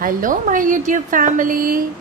Hello, my YouTube family.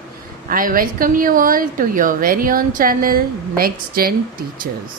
I welcome you all to your very own channel Next Gen Teachers.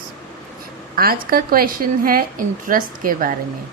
आज का question है interest के बारे में.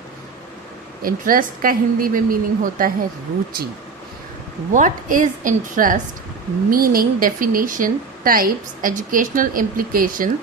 इंटरेस्ट का हिंदी में मीनिंग होता है रुचि. What is interest? Meaning, definition, types, educational implication,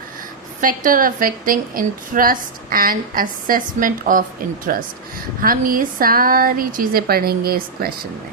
factor affecting interest and assessment of interest. हम ये सारी चीज़ें पढ़ेंगे इस क्वेश्चन में.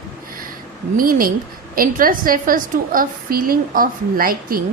Meaning, interest refers to a feeling of liking,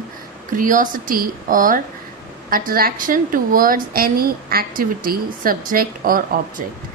curiosity or attraction towards any activity, subject or object.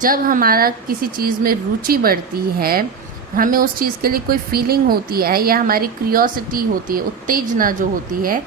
जब हमारा किसी चीज़ में रुचि बढ़ती है, हमें उस चीज़ के लिए कोई फीलिंग होती है या हमारी क्यूरियोसिटी होती है, उत्तेजना जो होती है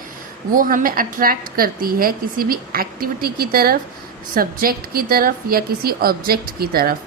वो हमें अट्रैक्ट करती है किसी भी एक्टिविटी की तरफ, सब्जेक्ट की तरफ या किसी ऑब्जेक्ट की तरफ,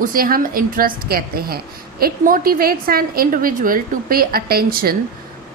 उसे हम इंटरेस्ट कहते हैं. It motivates an individual to pay attention,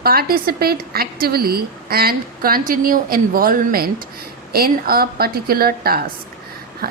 participate actively and continue involvement in a particular task.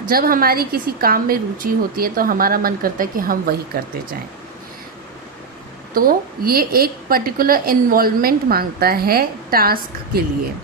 जब हमारी किसी काम में रुचि होती है तो हमारा मन करता है कि हम वही करते जाएं. तो ये एक पर्टिकुलर इन्वॉल्वमेंट मांगता है टास्क के लिए.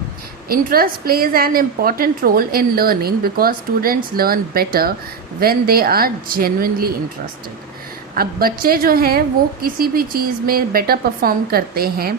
Interest plays an important role in learning because students learn better when they are genuinely interested. अब बच्चे जो हैं वो किसी भी चीज़ में बेटर परफॉर्म करते हैं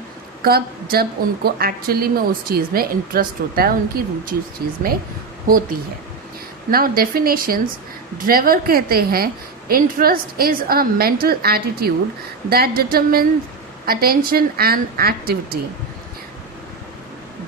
कब, जब उनको एक्चुअली में उस चीज़ में इंटरेस्ट होता है, उनकी रुचि उस चीज़ में होती है. Now definitions. ड्रेवर कहते हैं interest is a mental attitude that determines attention and activity.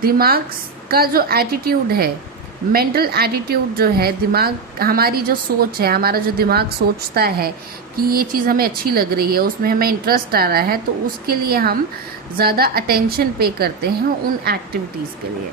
दिमाग का जो एटीट्यूड है, मेंटल एटीट्यूड जो है, दिमाग, हमारी जो सोच है, हमारा जो दिमाग सोचता है कि ये चीज़ हमें अच्छी लग रही है, उसमें हमें इंटरेस्ट आ रहा है, तो उसके लिए हम ज़्यादा अटेंशन पे करते हैं उन एक्टिविटीज़ के लिए.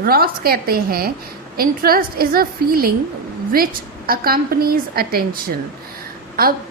रॉस कहते हैं interest is a feeling which accompanies attention. अब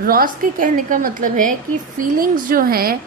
रॉस के कहने का मतलब है कि फीलिंग्स जो हैं,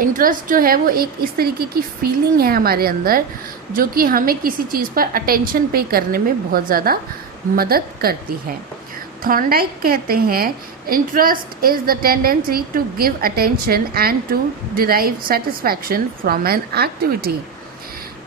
इंटरेस्ट जो है वो एक इस तरीके की फीलिंग है हमारे अंदर जो कि हमें किसी चीज़ पर अटेंशन पे करने में बहुत ज़्यादा मदद करती है. थॉर्नडाइक कहते हैं interest is the tendency to give attention and to derive satisfaction from an activity.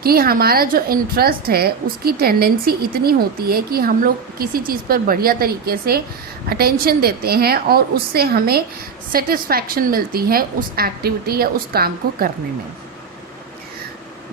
कि हमारा जो इंटरेस्ट है उसकी टेंडेंसी इतनी होती है कि हम लोग किसी चीज़ पर बढ़िया तरीके से अटेंशन देते हैं और उससे हमें सेटिस्फैक्शन मिलती है उस एक्टिविटी या उस काम को करने में.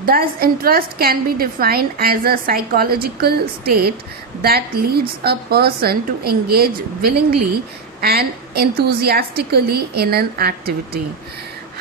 Thus, interest can be defined as a psychological state that leads a person to engage willingly and enthusiastically in an activity.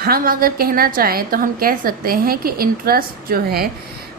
हम अगर कहना चाहें तो हम कह सकते हैं कि इंटरेस्ट जो है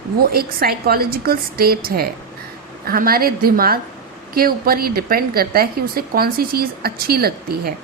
वो एक साइकोलॉजिकल स्टेट है. हमारे दिमाग के ऊपर ये डिपेंड करता है कि उसे कौन सी चीज़ अच्छी लगती है,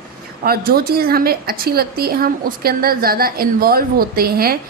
और जो चीज़ हमें अच्छी लगती है हम उसके अंदर ज़्यादा इन्वॉल्व होते हैं,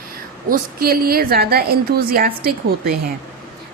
उसके लिए ज़्यादा एंथुजियास्टिक होते हैं,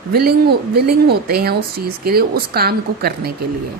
विलिंग होते हैं उस चीज़ के लिए, उस काम को करने के लिए.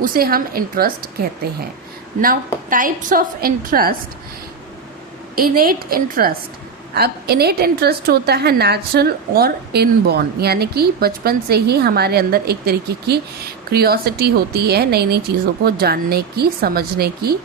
उसे हम इंटरेस्ट कहते हैं. Now types of interest. इनेट interest. अब इनेट इंटरेस्ट होता है नेचुरल और इनबॉर्न, यानी कि बचपन से ही हमारे अंदर एक तरीके की क्यूरियोसिटी होती है नई नई चीज़ों को जानने की, समझने की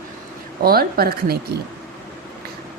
और परखने की.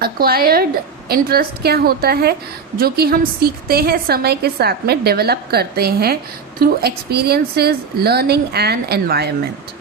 एक्वायर्ड इंटरेस्ट क्या होता है? जो कि हम सीखते हैं, समय के साथ में डेवलप करते हैं through experiences, learning and environment.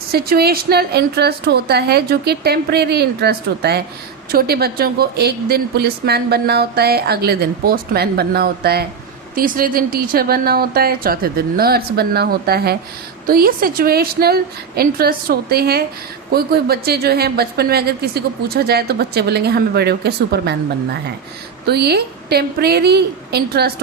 Situational interest होता है जो कि टेम्परेरी इंटरेस्ट होता है. छोटे बच्चों को एक दिन पुलिसमैन बनना होता है, अगले दिन पोस्टमैन बनना होता है, तीसरे दिन टीचर बनना होता है, चौथे दिन नर्स बनना होता है. तो ये सिचुएशनल इंटरेस्ट होते हैं. कोई बच्चे जो हैं बचपन में अगर किसी को पूछा जाए तो बच्चे बोलेंगे हमें बड़े होकर सुपरमैन बनना है. तो ये टेम्परेरी इंटरेस्ट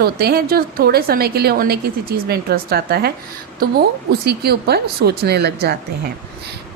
होते हैं जो थोड़े समय के लिए उन्हें किसी चीज़ में इंटरेस्ट आता है तो वो उसी के ऊपर सोचने लग जाते हैं.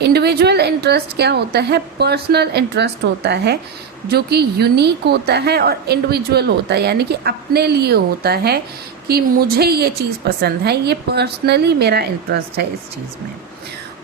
इंडिविजुअल इंटरेस्ट क्या होता है? पर्सनल इंटरेस्ट होता है जो कि यूनिक होता है और इंडिविजुअल होता है, यानी कि अपने लिए होता है कि मुझे ये चीज़ पसंद है, ये पर्सनली मेरा इंटरेस्ट है इस चीज़ में.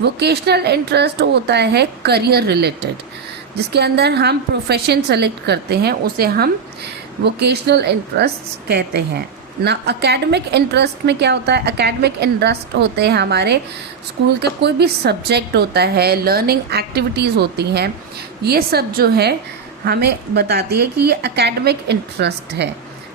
वोकेशनल इंटरेस्ट होता है करियर रिलेटेड, जिसके अंदर हम प्रोफेशन सेलेक्ट करते हैं, उसे हम वोकेशनल इंटरेस्ट कहते हैं. ना एकेडमिक इंटरेस्ट में क्या होता है, एकेडमिक इंटरेस्ट होते हैं हमारे स्कूल का कोई भी सब्जेक्ट होता है, लर्निंग एक्टिविटीज़ होती हैं, ये सब जो है हमें बताती है कि ये एकेडमिक इंटरेस्ट है।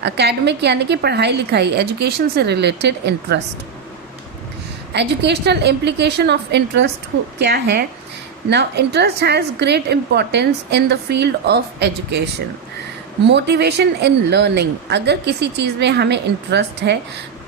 एकेडमिक यानी कि पढ़ाई लिखाई, एजुकेशन से related interest. Educational implication of interest क्या है? Now interest has great importance in the field of education. Motivation in learning, अगर किसी चीज़ में हमें इंटरेस्ट है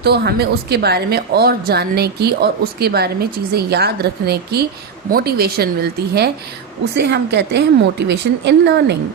तो हमें उसके बारे में और जानने की और उसके बारे में चीज़ें याद रखने की मोटिवेशन मिलती है, उसे हम कहते हैं motivation in learning.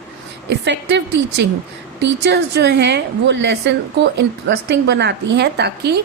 Effective teaching, teachers जो हैं वो लेसन को इंटरेस्टिंग बनाती हैं ताकि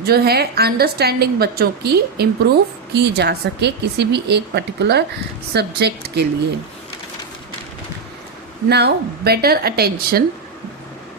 जो है अंडरस्टैंडिंग बच्चों की इम्प्रूव की जा सके किसी भी एक पर्टिकुलर सब्जेक्ट के लिए। नाउ बेटर अटेंशन,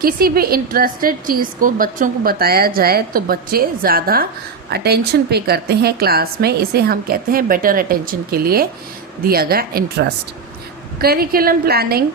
किसी भी इंटरेस्टेड चीज़ को बच्चों को बताया जाए तो बच्चे ज़्यादा अटेंशन पे करते हैं क्लास में, इसे हम कहते हैं बेटर अटेंशन के लिए दिया गया इंटरेस्ट। करिकुलम प्लानिंग,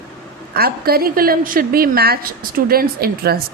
अब curriculum should be match students interest,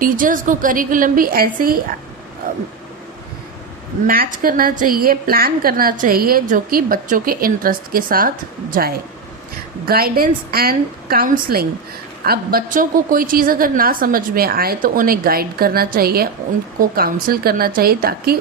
teachers को करिकुलम भी ऐसे ही मैच करना चाहिए, प्लान करना चाहिए जो कि बच्चों के इंटरेस्ट के साथ जाए। गाइडेंस एंड काउंसलिंग, अब बच्चों को कोई चीज़ अगर ना समझ में आए तो उन्हें गाइड करना चाहिए, उनको काउंसिल करना चाहिए ताकि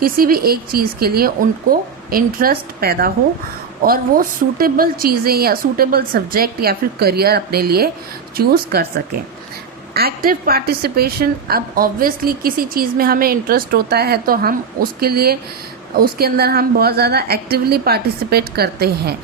किसी भी एक चीज़ के लिए उनको इंटरेस्ट पैदा हो और वो सूटेबल चीज़ें या सूटेबल सब्जेक्ट या फिर करियर अपने लिए चूज़ कर सकें। एक्टिव पार्टिसिपेशन, अब ऑब्वियसली किसी चीज़ में हमें इंटरेस्ट होता है तो हम उसके अंदर हम बहुत ज़्यादा एक्टिवली पार्टिसिपेट करते हैं।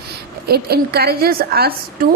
It encourages us to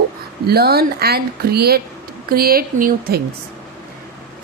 learn and create new things.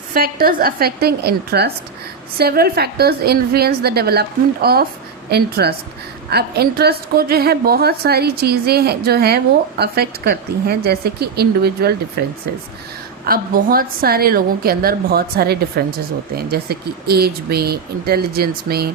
Factors affecting interest. Several factors influence the development of interest. अब इंटरेस्ट को जो है बहुत सारी चीज़ें हैं जो हैं वो अफेक्ट करती हैं, जैसे कि इंडिविजुअल डिफरेंसेस। अब बहुत सारे लोगों के अंदर बहुत सारे डिफरेंसेस होते हैं, जैसे कि एज में, इंटेलिजेंस में,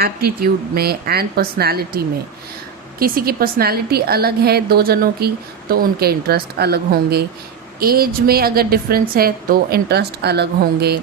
एप्टीट्यूड में एंड पर्सनालिटी में। किसी की पर्सनालिटी अलग है दो जनों की तो उनके इंटरेस्ट अलग होंगे। एज में अगर डिफरेंस है तो इंटरेस्ट अलग होंगे।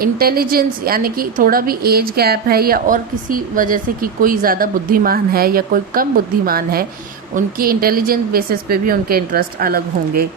इंटेलिजेंस यानी कि थोड़ा भी एज गैप है या और किसी वजह से कि कोई ज़्यादा बुद्धिमान है या कोई कम बुद्धिमान है, उनकी इंटेलिजेंस बेसिस पे भी उनके इंटरेस्ट अलग होंगे।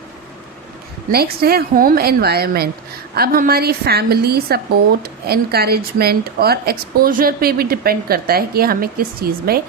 नेक्स्ट है होम एनवायरनमेंट। अब हमारी फैमिली सपोर्ट, एनकरेजमेंट और एक्सपोजर पे भी डिपेंड करता है कि हमें किस चीज़ में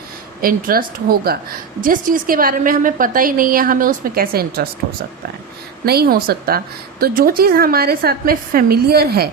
इंटरेस्ट होगा। जिस चीज़ के बारे में हमें पता ही नहीं है हमें उसमें कैसे इंटरेस्ट हो सकता है, नहीं हो सकता। तो जो चीज़ हमारे साथ में फेमिलियर है,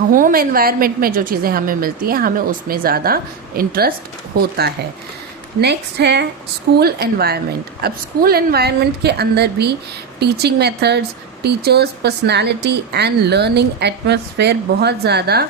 होम एनवायरनमेंट में जो चीज़ें हमें मिलती हैं, हमें उसमें ज़्यादा इंटरेस्ट होता है। नेक्स्ट है स्कूल एनवायरनमेंट। अब स्कूल एनवायरनमेंट के अंदर भी teaching methods, teachers personality and learning atmosphere बहुत ज़्यादा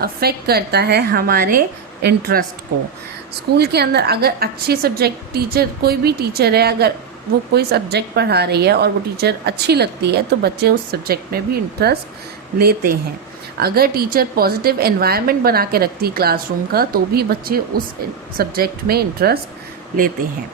अफेक्ट करता है हमारे इंटरेस्ट को। स्कूल के अंदर अगर अच्छे सब्जेक्ट टीचर, कोई भी टीचर है, अगर वो कोई सब्जेक्ट पढ़ा रही है और वो टीचर अच्छी लगती है तो बच्चे उस सब्जेक्ट में भी इंटरेस्ट लेते हैं। अगर टीचर पॉजिटिव एनवायरनमेंट बना के रखती क्लासरूम का तो भी बच्चे उस सब्जेक्ट में इंटरेस्ट लेते हैं।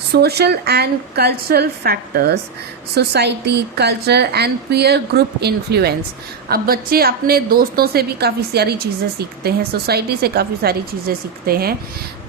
Social and cultural factors, society, culture and peer group influence. अब बच्चे अपने दोस्तों से भी काफ़ी सारी चीज़ें सीखते हैं, सोसाइटी से काफ़ी सारी चीज़ें सीखते हैं,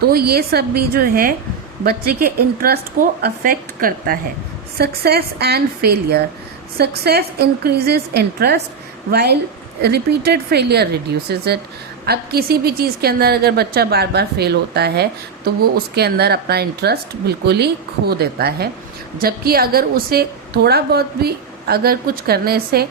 तो ये सब भी जो है बच्चे के इंटरेस्ट को अफेक्ट करता है। Success and failure, success increases interest while repeated failure reduces it. अब किसी भी चीज़ के अंदर अगर बच्चा बार बार फेल होता है तो वो उसके अंदर अपना इंटरेस्ट बिल्कुल ही खो देता है, जबकि अगर उसे थोड़ा बहुत भी अगर कुछ करने से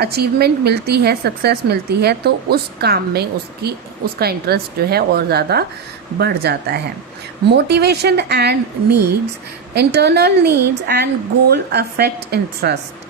अचीवमेंट मिलती है, सक्सेस मिलती है, तो उस काम में उसका इंटरेस्ट जो है और ज़्यादा बढ़ जाता है। Motivation and needs, internal needs and goal affect interest.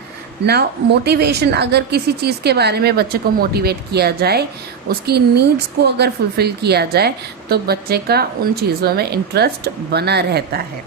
Now motivation, अगर किसी चीज़ के बारे में बच्चे को मोटिवेट किया जाए, उसकी नीड्स को अगर फुलफ़िल किया जाए तो बच्चे का उन चीज़ों में इंटरेस्ट बना रहता है।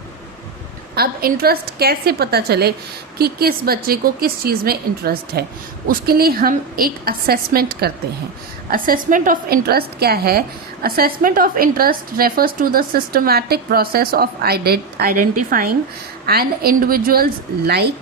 अब इंटरेस्ट कैसे पता चले कि किस बच्चे को किस चीज़ में इंटरेस्ट है, उसके लिए हम एक असेसमेंट करते हैं। असेसमेंट ऑफ इंटरेस्ट क्या है? Assessment of interest refers to the systematic process of identifying an individual's like,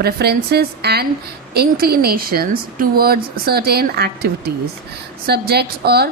preferences and inclinations towards certain activities, subjects or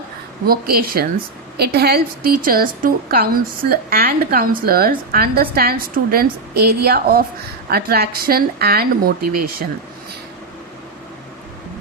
vocations. It helps teachers to counsel and counselors understand students' area of attraction and motivation.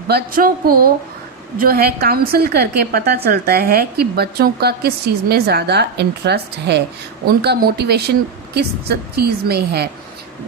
बच्चों को जो है counsel करके पता चलता है कि बच्चों का किस चीज़ में ज़्यादा इंटरेस्ट है, उनका मोटिवेशन किस चीज़ में है,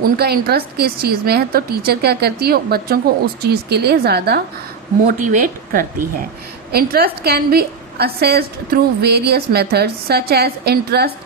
उनका इंटरेस्ट किस चीज़ में है, तो टीचर क्या करती है, बच्चों को उस चीज़ के लिए ज़्यादा मोटिवेट करती है. Interest can be assessed through various methods such as interest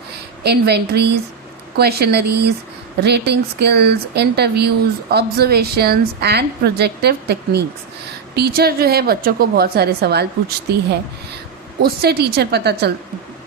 inventories, questionnaires, rating skills, interviews, observations and projective techniques. Teacher जो है बच्चों को बहुत सारे सवाल पूछती है, उससे टीचर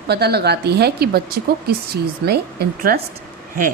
पता लगाती है कि बच्चे को किस चीज़ में इंटरेस्ट है.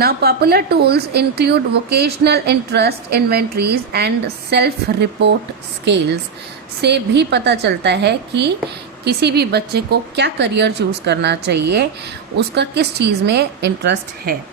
Now popular tools include vocational interest inventories and self-report scales. से भी पता चलता है कि किसी भी बच्चे को क्या करियर चूज़ करना चाहिए, उसका किस चीज़ में इंटरेस्ट है.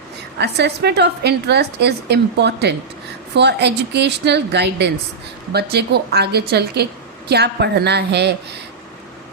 Assessment of interest is important for educational guidance. बच्चे को आगे चल के क्या पढ़ना है,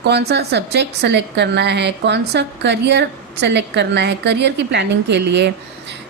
कौन सा सब्जेक्ट सेलेक्ट करना है, कौन सा करियर सेलेक्ट करना है, करियर की प्लानिंग के लिए,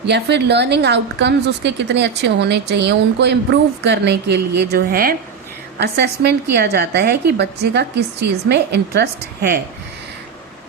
या फिर लर्निंग आउटकम्स उसके कितने अच्छे होने चाहिए, उनको इम्प्रूव करने के लिए जो है असेसमेंट किया जाता है कि बच्चे का किस चीज़ में इंटरेस्ट है.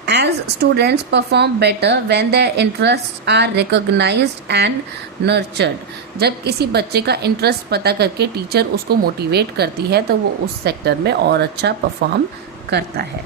As students perform better when their interest are recognised and nurtured. जब किसी बच्चे का इंटरेस्ट पता करके टीचर उसको मोटिवेट करती है तो वो उस सेक्टर में और अच्छा परफॉर्म करता है.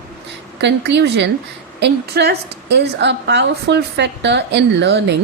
Conclusion. Interest is a powerful factor in learning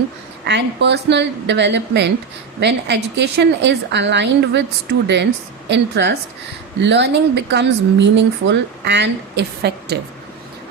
and personal development. When education is aligned with students' interest, learning becomes meaningful and effective.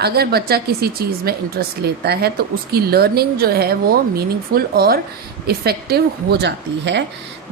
अगर बच्चा किसी चीज़ में इंटरेस्ट लेता है तो उसकी लर्निंग जो है वो मीनिंगफुल और इफ़ेक्टिव हो जाती है.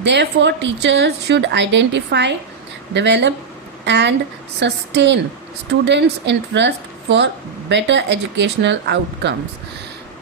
Therefore, teachers should identify, develop and sustain students' interest for better educational outcomes.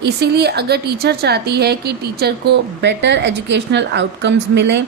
इसीलिए अगर टीचर चाहती है कि टीचर को बेटर एजुकेशनल आउटकम्स मिले,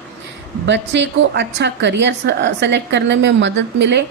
बच्चे को अच्छा करियर सेलेक्ट करने में मदद मिले,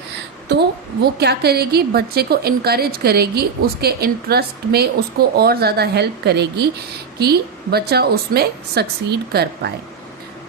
तो वो क्या करेगी, बच्चे को इनकरेज करेगी, उसके इंटरेस्ट में उसको और ज़्यादा हेल्प करेगी कि बच्चा उसमें सक्सीड कर पाए.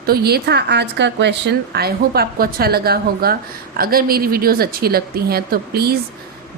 तो ये था आज का क्वेश्चन. आई होप आपको अच्छा लगा होगा. अगर मेरी वीडियोस अच्छी लगती हैं तो please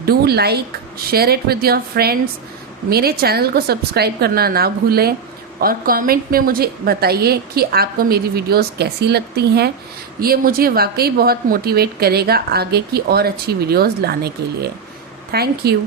do like, share it with your friends. मेरे चैनल को सब्सक्राइब करना ना भूलें और कमेंट में मुझे बताइए कि आपको मेरी वीडियोस कैसी लगती हैं. ये मुझे वाकई बहुत मोटिवेट करेगा आगे की और अच्छी वीडियोस लाने के लिए. Thank you.